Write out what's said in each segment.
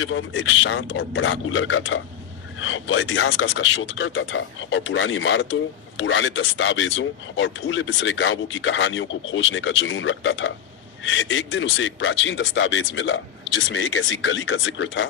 शिवम एक शांत और पढ़ाकू लड़का था। वह इतिहास का शोध करता था और पुरानी इमारतों, पुराने दस्तावेजों और भूले बिसरे गांवों की कहानियों को खोजने का जुनून रखता था। एक दिन उसे एक प्राचीन दस्तावेज मिला जिसमें एक ऐसी गली का जिक्र था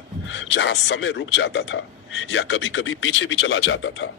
जहां समय रुक जाता था या कभी-कभी पीछे भी चला जाता था।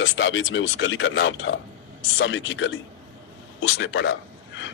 दस्तावेज में उस गली का नाम था समय की गली। उसने पढ़ा,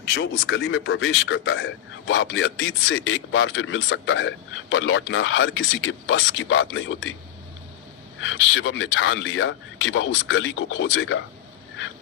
जो उस गली में प्रवेश करता है वह अपने अतीत से एक बार फिर मिल सकता है, पर लौटना हर किसी के बस की बात नहीं होती। शिवम ने ठान लिया कि वह उस गली को खोजेगा।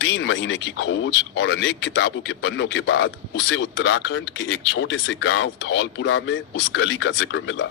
3 महीने की खोज और अनेक किताबों के पन्नों के बाद उसे उत्तराखंड के एक छोटे से गांव धौलपुरा में उस गली का जिक्र मिला।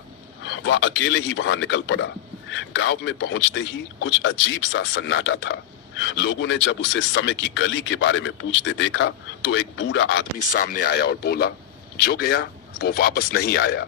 वह अकेले ही वहां निकल पड़ा। गांव में पहुंचते ही कुछ अजीब सा सन्नाटा था। लोगों ने जब उसे समय की गली के बारे में पूछते देखा तो एक बूढ़ा आदमी सामने आया और बोला, जो गया वो वापस नहीं आया।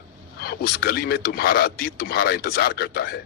उस गली में तुम्हारा अतीत तुम्हारा इंतजार करता है।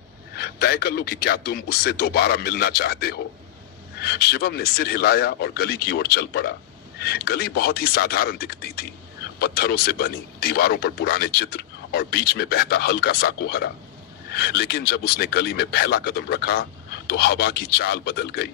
तय कर लो कि क्या तुम उससे दोबारा मिलना चाहते हो। शिवम ने सिर हिलाया और गली की ओर चल पड़ा। गली बहुत ही साधारण दिखती थी, पत्थरों से बनी, दीवारों पर पुराने चित्र और बीच में बहता हल्का सा कोहरा। लेकिन जब उसने गली में पहला कदम रखा तो हवा की चाल बदल गई।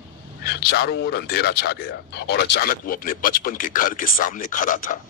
चारों ओर अंधेरा छा गया और अचानक वो अपने बचपन के घर के सामने खड़ा था।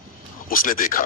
उसने देखा,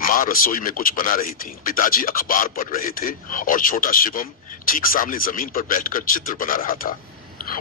माँ रसोई में कुछ बना रही थी, पिताजी अखबार पढ़ रहे थे और छोटा शिवम ठीक सामने जमीन पर बैठकर चित्र बना रहा था।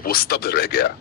वो स्तब्ध रह गया।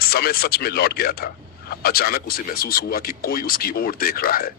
समय सच में लौट गया था। अचानक उसे महसूस हुआ कि कोई उसकी ओर देख रहा है।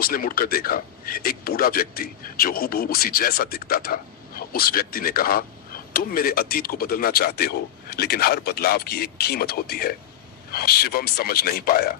उसने मुड़कर देखा, एक बूढ़ा व्यक्ति जो हूबहू उसी जैसा दिखता था। उस व्यक्ति ने कहा, तुम मेरे अतीत को बदलना चाहते हो, लेकिन हर बदलाव की एक कीमत होती है। शिवम समझ नहीं पाया।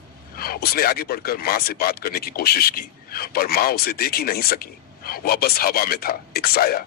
उसने आगे बढ़कर माँ से बात करने की कोशिश की, पर माँ उसे देख ही नहीं सकी। वह बस हवा में था, एक साया।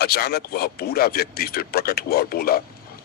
अचानक वह बूढ़ा व्यक्ति फिर प्रकट हुआ और बोला,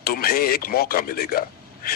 तुम्हें एक मौका मिलेगा।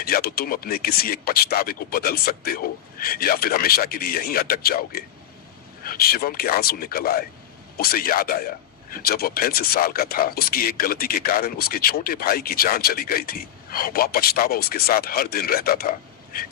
या तो तुम अपने किसी एक पछतावे को बदल सकते हो या फिर हमेशा के लिए यहीं अटक जाओगे। शिवम के आंसू निकल आए। उसे याद आया, जब वह 35 साल का था, उसकी एक गलती के कारण उसके छोटे भाई की जान चली गई थी। वह पछतावा उसके साथ हर दिन रहता था।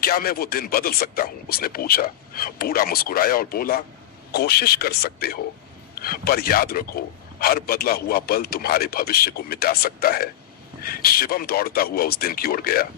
क्या मैं वो दिन बदल सकता हूँ? उसने पूछा। बूढ़ा मुस्कुराया और बोला, कोशिश कर सकते हो, पर याद रखो, हर बदला हुआ पल तुम्हारे भविष्य को मिटा सकता है। शिवम दौड़ता हुआ उस दिन की ओर गया।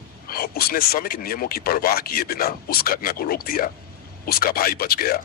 उसने समय के नियमों की परवाह किए बिना उस घटना को रोक दिया। उसका भाई बच गया।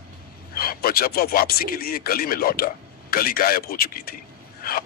पर जब वह वापसी के लिए गली में लौटा, गली गायब हो चुकी थी।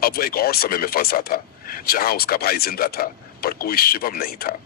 अब वह एक और समय में फंसा था, जहां उसका भाई जिंदा था, पर कोई शिवम नहीं था।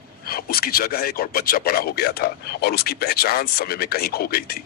उसकी जगह एक और बच्चा बड़ा हो गया था और उसकी पहचान समय में कहीं खो गई थी।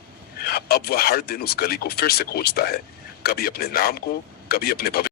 अब वह हर दिन उस गली को फिर से खोजता है, कभी अपने नाम को, कभी अपने भविष्य